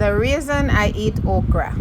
The reason I eat okra.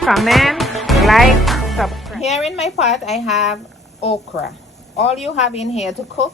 Comment, like, subscribe. Here in my pot I have okra. All you have in here to cook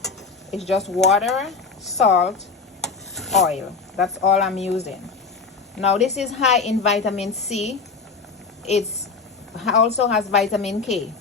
is just water, salt, oil. That's all I'm using. Now this is high in vitamin C. It's also has vitamin K.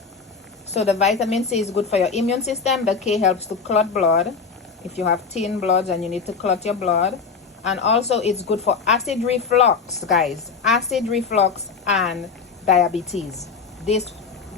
So the vitamin C is good for your immune system. The K helps to clot blood if you have thin bloods and you need to clot your blood. And also it's good for acid reflux, guys. Acid reflux and diabetes. This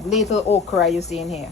little okra you see in here.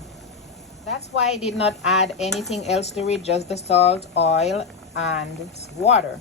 That's why I did not add anything else to it, just the salt, oil, and water.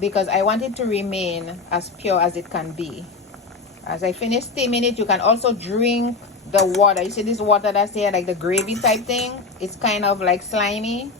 Because I want it to remain as pure as it can be. As I finish steaming it, you can also drink the water. You see this water that's here, like the gravy type thing? It's kind of like slimy.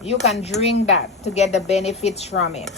You can drink that to get the benefits from it.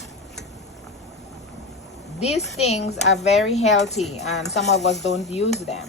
These things are very healthy and some of us don't use them.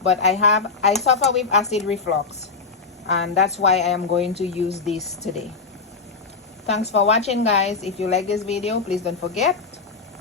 But I suffer with acid reflux, and that's why I am going to use this today. Thanks for watching, guys. If you like this video, please don't forget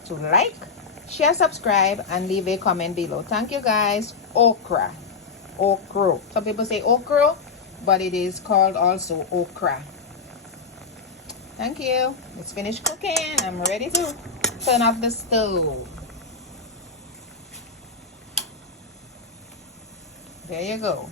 to like, share, subscribe, and leave a comment below. Thank you, guys. Okra. Okra. Some people say okra, but it is called also okra. Thank you. Let's finish cooking. I'm ready to turn off the stove. There you go.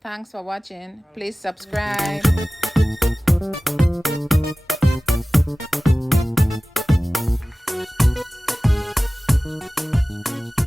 Thanks for watching. Please subscribe.